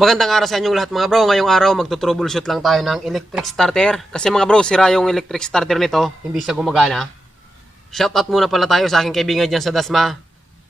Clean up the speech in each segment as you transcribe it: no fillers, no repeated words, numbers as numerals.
Magandang araw sa inyong lahat mga bro. Ngayong araw magto-troubleshoot lang tayo ng electric starter. Kasi mga bro, sira yung electric starter nito. Hindi siya gumagana. Shoutout muna pala tayo sa aking kaibigan dyan sa Dasma.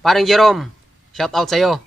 Parang Jerome, shoutout sa'yo.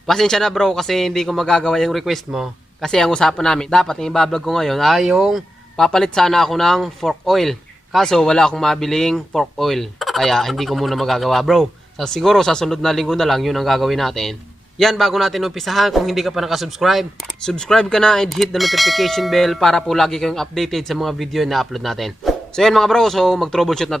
Pasensya na bro kasi hindi ko magagawa yung request mo. Kasi ang usapan namin, dapat yung ibablog ko ngayon ay yung papalit sana ako ng fork oil. Kaso wala akong mabiling fork oil. Kaya hindi ko muna magagawa bro. Siguro sa sunod na linggo na lang yun ang gagawin natin. Yan, bago natin umpisahan, kung hindi ka pa nakasubscribe, subscribe ka na and hit the notification bell para po lagi kayong updated sa mga video na upload natin. So yan mga bro, so mag-troubleshoot na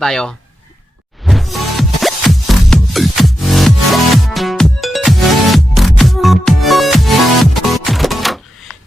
tayo.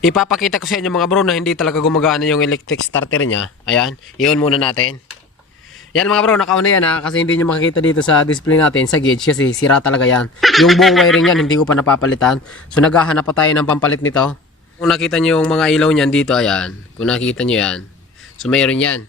Ipapakita ko sa inyo mga bro na hindi talaga gumagana yung electric starter niya. Ayan, iyon muna natin. Yan mga bro, nakauna yan ha, kasi hindi nyo makikita dito sa display natin, sa gauge, kasi sira talaga yan. Yung buong wiring yan, hindi ko pa napapalitan. So naghahanap pa tayo ng pampalit nito. Kung nakita nyo yung mga ilaw nyan dito, ayan. Kung nakita nyo yan. So mayroon yan.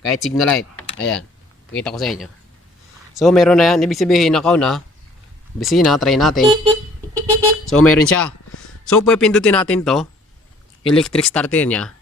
Kahit signal light. Ayan. Pakita ko sa inyo. So mayroon na yan. Ibig sabihin, nakauna. Bisina, try natin. So mayroon siya. So pindutin natin to. Electric starter niya.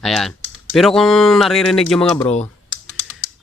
Ayan. Pero kung naririnig yung mga bro,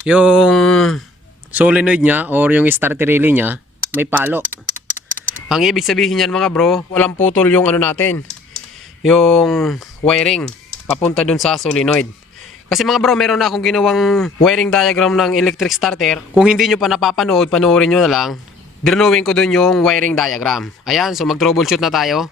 yung solenoid niya or yung starter relay niya may palo. Ang ibig sabihin niyan mga bro, walang putol yung ano natin, yung wiring papunta dun sa solenoid. Kasi mga bro, meron na akong ginawang wiring diagram ng electric starter. Kung hindi nyo pa napapanood, panoorin nyo na lang. Drawing ko dun yung wiring diagram. Ayan, so mag troubleshoot na tayo.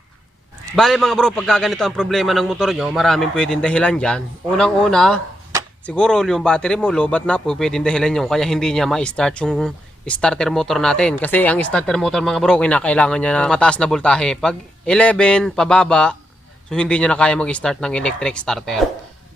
Bale mga bro, pagka ganito ang problema ng motor nyo, maraming pwedeng dahilan dyan. Unang-una, siguro yung battery mo lobat na po, pwedeng dahilan yung kaya hindi niya ma-start yung starter motor natin. Kasi ang starter motor mga bro, kinakailangan niya ng mataas na voltahe. Pag 11 pababa, so hindi niya na kaya mag-start ng electric starter.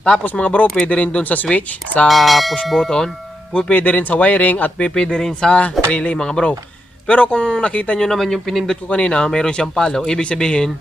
Tapos mga bro, pwede rin dun sa switch, sa push button, pwede rin sa wiring at pwede rin sa relay mga bro. Pero kung nakita nyo naman yung pinindot ko kanina, mayroon siyang palo, ibig sabihin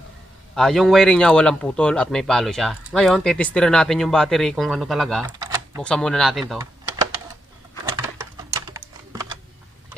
yung wiring niya walang putol at may palo siya. Ngayon, titestirin natin yung battery kung ano talaga. Buksan muna natin to.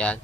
Yan.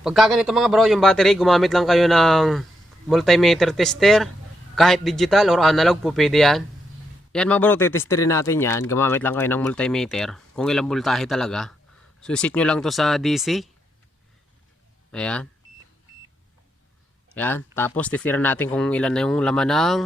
Pagka ganito mga bro, yung battery, gumamit lang kayo ng multimeter tester. Kahit digital or analog po pwede yan. Yan mga bro, titestirin natin yan. Gumamit lang kayo ng multimeter. Kung ilang voltahe talaga. Susit nyo lang to sa DC. Ayan. Yan. Tapos testirin natin kung ilan na yung laman ng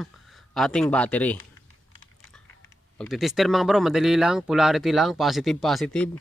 ating battery. Pagtitester mga bro, madali lang, polarity lang, positive, positive.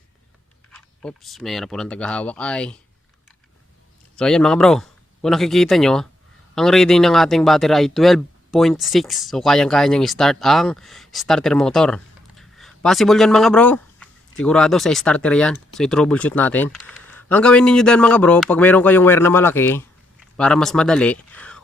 Oops, mayroon po ng tagahawak ay. So ayan mga bro, kung nakikita nyo, ang reading ng ating battery ay 12.6. So kayang-kaya niyang start ang starter motor. Possible yan mga bro, sigurado sa starter yan. So i-troubleshoot natin. Ang gawin niyo din mga bro, pag mayroon kayong wire na malaki, para mas madali,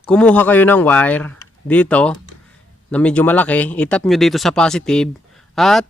kumuha kayo ng wire dito, na medyo malaki, itap nyo dito sa positive at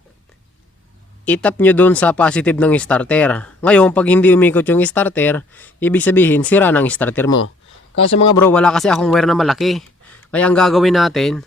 itap nyo dun sa positive ng starter. Ngayon, pag hindi umikot yung starter, ibig sabihin, sira ng starter mo. Kasi mga bro, wala kasi akong wire na malaki. Kaya ang gagawin natin,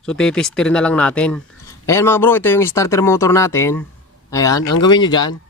so titester na lang natin. Ayan mga bro, ito yung starter motor natin. Ayan, ang gawin nyo dyan,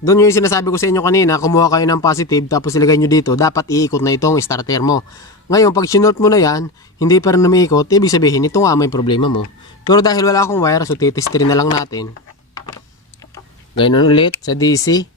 doon yung sinasabi ko sa inyo kanina, kumuha kayo ng positive tapos ilagay nyo dito, dapat iikot na itong starter mo. Ngayon, pag sinort mo na yan, hindi pa rin umiikot, ibig sabihin, ito nga may problema mo. Pero dahil wala akong wire, so titestirin na lang natin. Ganoon ulit sa DC.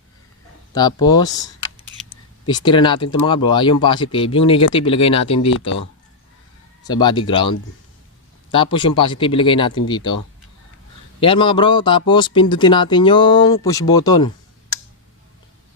Tapos, testirin natin ito mga bro, yung positive. Yung negative, ilagay natin dito sa body ground. Tapos yung positive, ilagay natin dito. Yan mga bro, tapos pindutin natin yung push button.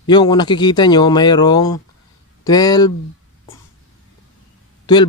Yung kung nakikita nyo, mayroong 12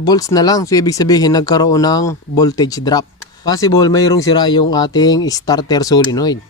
volts na lang. So ibig sabihin nagkaroon ng voltage drop. Possible mayroong sira yung ating starter solenoid.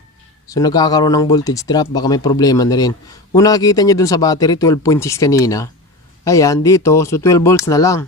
So nagkakaroon ng voltage drop, baka may problema na rin. Kung nakikita nyo dun sa battery 12.6 kanina, ayan dito, so 12 volts na lang.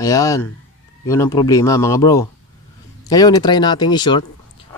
Ayan, yun ang problema mga bro. Ngayon i-try natin i-short.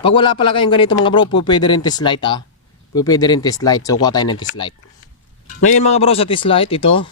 Pag wala pala kayong ganito mga bro, pwede rin test light pwede rin test light. So kuha tayo ng test light. Ngayon mga bro, sa test light, itong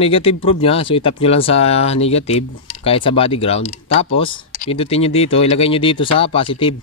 negative probe nya. So itap nyo lang sa negative, kahit sa body ground. Tapos, pindutin nyo dito, ilagay nyo dito sa positive.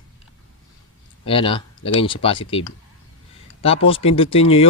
Ayan lagay nyo sa positive. Tapos pindutin nyo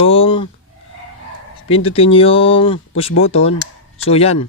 yung push button. So yan,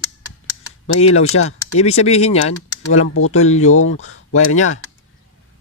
may ilaw siya. Ibig sabihin yan, walang putol yung wire niya.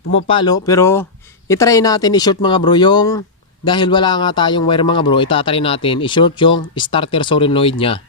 Pumapalo, pero itry natin i-short mga bro yung, dahil wala nga tayong wire mga bro, itatry natin i-short yung starter solenoid niya.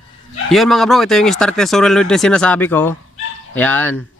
Yun mga bro, ito yung starter solenoid na sinasabi ko. Ayan.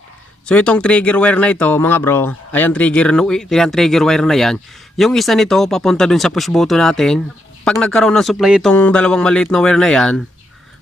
So itong trigger wire na ito mga bro, ayan trigger wire na yan. Yung isa nito papunta dun sa push button natin. Pag nagkaroon ng supply itong dalawang maliit na wire na yan,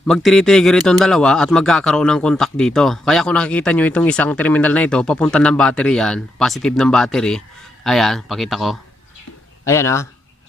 mag-trigger itong dalawa at magkakaroon ng contact dito. Kaya kung nakikita nyo itong isang terminal na ito, papunta ng battery yan, positive ng battery. Ayan, pakita ko. Ayan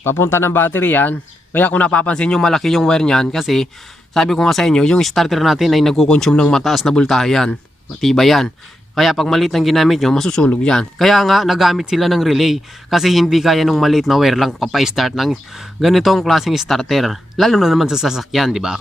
papunta ng battery yan. Kaya kung napapansin nyo malaki yung wire nyan, kasi sabi ko nga sa inyo, yung starter natin ay nagkukonsume ng mataas na voltahe yan. Matibay yan. Kaya pag maliit ang ginamit nyo, masusunog yan. Kaya nga, nagamit sila ng relay. Kasi hindi kaya nung maliit na wire lang papa-start ng ganitong klaseng starter. Lalo na naman sa sasakyan, di ba?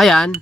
Ayan.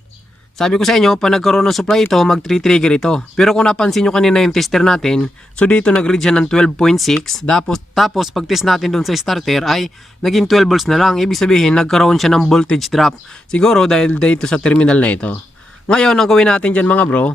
Sabi ko sa inyo, pag nagkaroon ng supply ito, mag-trigger ito. Pero kung napansin nyo kanina yung tester natin, so dito nag-read siya ng 12.6. Tapos pag test natin dun sa starter ay naging 12 volts na lang. Ibig sabihin, nagkaroon siya ng voltage drop. Siguro dahil dito sa terminal na ito. Ngayon, ang gawin natin dyan mga bro,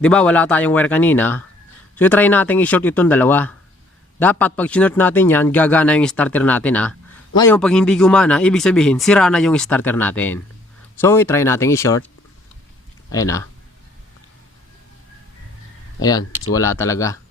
di ba wala tayong wire kanina? So try natin i-short itong dalawa. Dapat pag sinort natin yan, gagana yung starter natin Ngayon pag hindi gumana, ibig sabihin sira na yung starter natin. So try natin i-short. Ayan Ayan, so wala talaga.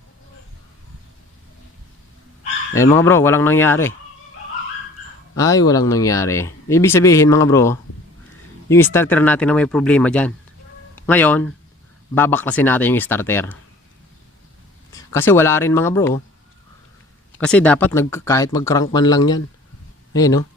Ayan mga bro, walang nangyari. Ay, walang nangyari. Ibig sabihin mga bro, yung starter natin na may problema dyan. Ngayon, babaklasin natin yung starter. Kasi wala rin mga bro. Kasi dapat kahit mag-crank man lang yan. Ayun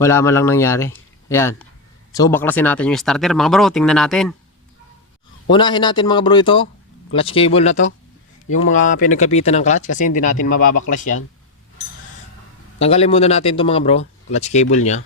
wala man lang nangyari. Ayan. So baklasin natin yung starter mga bro. Tingnan natin. Unahin natin mga bro ito. Clutch cable na to. Yung mga pinagkapitan ng clutch. Kasi hindi natin mababaklas yan. Tanggalin muna natin ito mga bro. Clutch cable nya.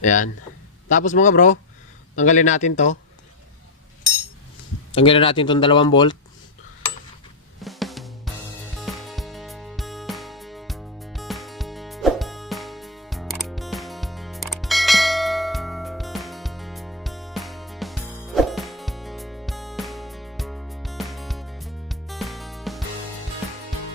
Ayan. Tapos mga bro, tanggalin natin to. Tanggalin natin itong 2 bolt.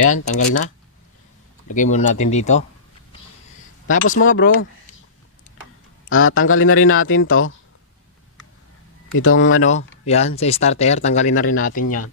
Ayan, tanggal na. Lagay muna natin dito. Tapos mga bro, tanggalin na rin natin to. Itong yan, sa starter, tanggalin na rin natin yan.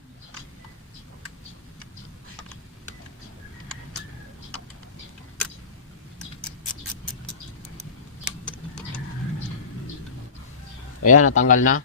Ayan, natanggal na.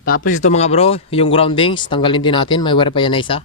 Tapos ito mga bro, yung groundings, tanggalin din natin. May wire pa yan na isa.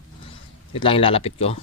Ito lang ilalapit ko.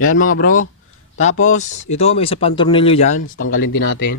Yan mga bro. Tapos, ito may isa pang tornilyo dyan. Tanggalin din natin.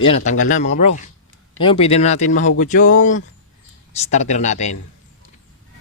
Yan, natanggal na mga bro. Ngayon, pwede na natin mahugot yung starter natin.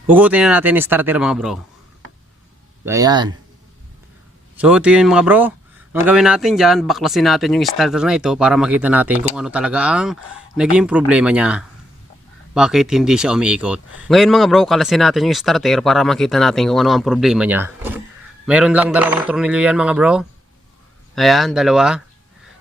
Hugutin na natin yung starter mga bro. Ayan. So ito yun mga bro. Ang gawin natin dyan, baklasin natin yung starter na ito para makita natin kung ano talaga ang naging problema niya. Bakit hindi siya umiikot. Ngayon mga bro, kalasin natin yung starter para makita natin kung ano ang problema niya. Mayroon lang 2 tornilyo yan mga bro. Ayan, 2.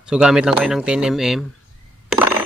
So gamit lang kayo ng 10mm.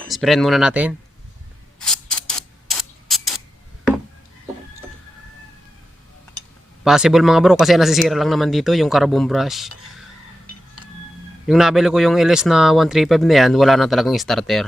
Sprayan muna natin. Possible mga bro kasi nasisira lang naman dito yung carbon brush. Yung nabili ko yung LS na 135 na yan, wala na talagang starter.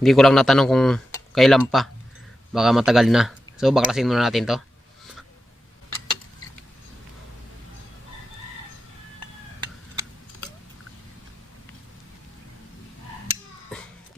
Hindi ko lang natanong kung kailan pa. Baka matagal na. So baklasin muna natin to.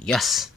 Yes.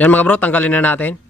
Yan mga bro, tanggalin na natin.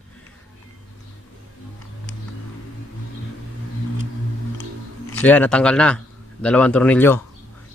So yan, natanggal na. Dalawang tornilyo.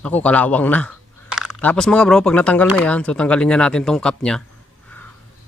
Ako, kalawang na. Tapos mga bro, pag natanggal na yan, so tanggalin niya natin tong cap niya.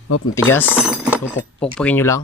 Hop, matigas. So pukpukin nyo lang.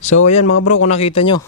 So ayan mga bro, kung nakita nyo,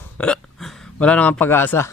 wala nang pag-asa.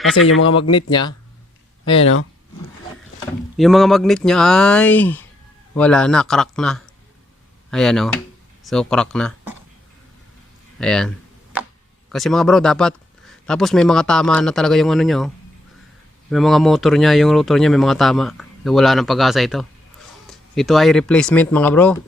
Kasi yung mga magnet niya, ayan o. Yung mga magnet niya ay wala na, crack na. Ayan o. So crack na. Ayan. Kasi mga bro, dapat, tapos may mga tama na talaga yung ano nyo. May mga motor niya, yung rotor niya may mga tama. So, wala nang pag-asa ito. Ito ay replacement mga bro.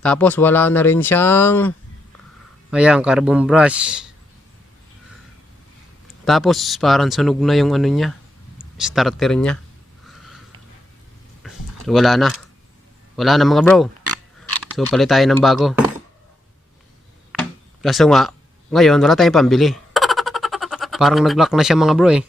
Tapos wala na rin siyang, ayan, carbon brush. Tapos parang sunog na yung ano niya, starter niya. So, wala na. Wala na mga bro. So palit tayo ng bago. Kaso nga, ngayon wala tayong pambili. Parang nag-lock na siya mga bro eh.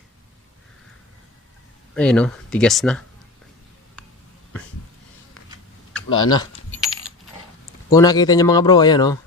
Ayun o, tigas na. Wala na. Kung nakita niyo mga bro, ayan o.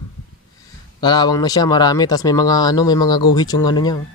Kalawang na siya, marami. Tapos may mga ano, may mga guhit yung ano niya.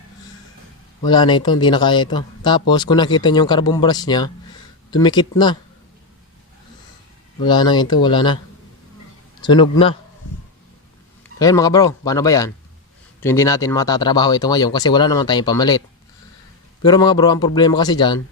Wala na ito, hindi na kaya ito. Tapos kung nakita niyo yung carbon brush niya, tumikit na. Wala na ito, wala na. Sunog na. Kaya mga bro, paano ba yan? So hindi natin matatrabaho ito ngayon kasi wala naman tayong pamalit. Pero mga bro, ang problema kasi dyan,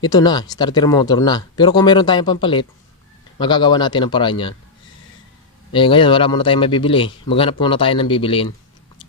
ito na, starter motor na. Pero kung meron tayong pampalit, magagawa natin ang paraan yan. Eh ngayon wala muna tayong mabibili. Maghanap muna tayo ng bibiliin.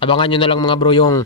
Abangan nyo na lang mga bro yung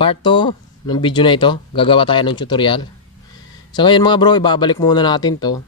part 2 ng video na ito. Gagawa tayo ng tutorial. So ngayon mga bro, ibabalik muna natin to.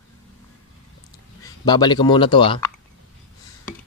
Babalik ko muna to ha.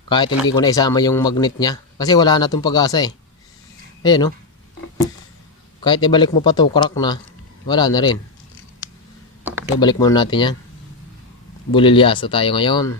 Kahit hindi ko na isama yung magnet niya. Kasi wala na itong pag-asa eh. Ayan o. Kahit ibalik mo pa to, crack na. Wala na rin. So balik muna natin yan. Bulilyaso tayo ngayon.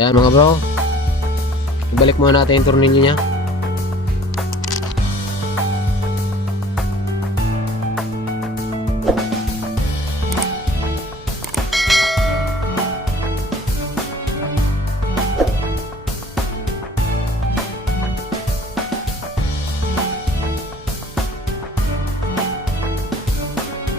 Yan mga bro. Ibalik muna natin yung tornilyo niya.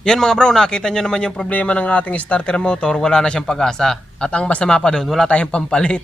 Yan mga bro, nakita nyo naman yung problema ng ating starter motor, wala na siyang pag-asa. At ang masama pa doon, wala tayong pampalit.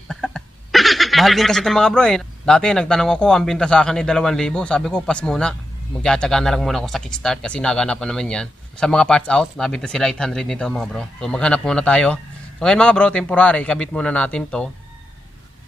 Mahal din kasi itong mga bro eh. Dati nagtanong ako, ang binta sa akin ay 2,000. Sabi ko, pas muna. Magtsatsaga na lang muna ako sa kickstart kasi naghanap pa naman yan. Sa mga parts out, nabinta sila 800 nito mga bro. So maghanap muna tayo. So ngayon mga bro, temporary, kabit muna natin to.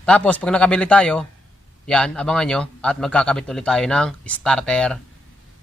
Tapos pag nakabili tayo, yan, abangan nyo. At magkakabit ulit tayo ng starter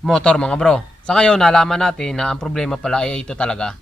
motor mga bro. Sa ngayon, nalaman natin na ang problema pala ay ito talaga.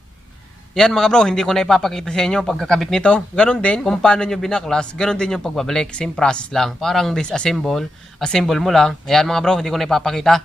Yan mga bro, hindi ko na ipapakita sa inyo pagkakabit nito. Ganon din, kung paano nyo binaklas, ganon din yung pagbabalik. Same process lang. Parang disassemble, assemble mo lang. Ayan mga bro, hindi ko na ipapakita.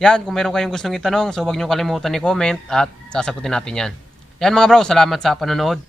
Yan, kung meron kayong gustong itanong, so huwag nyo kalimutan i-comment at sasagutin natin yan. Yan mga bro, salamat sa panonood.